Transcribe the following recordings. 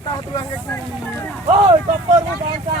patah tulang kaki. Oi, koper mu bangsa.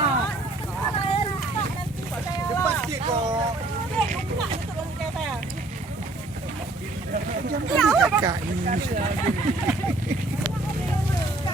Cepat sikit kok. Jam kali kakak ini.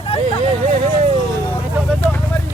Hei. Besok kemari.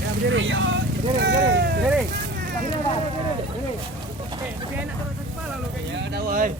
Ya, berdiri. Berdiri. Ya, dah woi.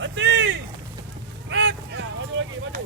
Hati! Gerak! Ya, maju lagi, maju.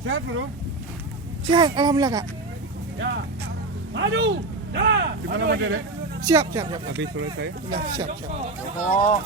Sehat bro? Siap, alhamdulillah kak. Ya. Maju! Jalan! Di mana Mas Dede? Siap. Habis selesai. Ya, siap. Oh.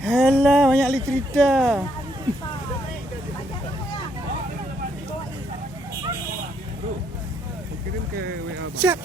Halah, banyak li cerita. Kirim ke WA. Siap.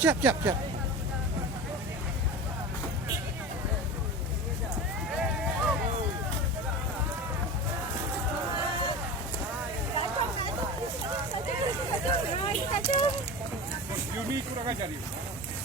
Yuni kurang ajar ini.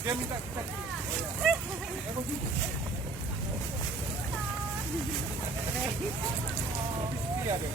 Dia minta kita. Setia dia.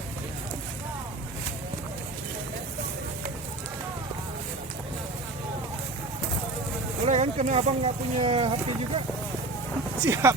Boleh kan kena abang nggak punya HP juga? Siap.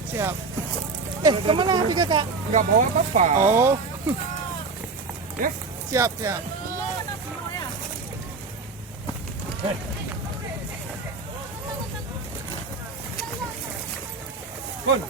Kemana hati kakak? Nggak bawa apa-apa. Oh, Ya? siap. Pun.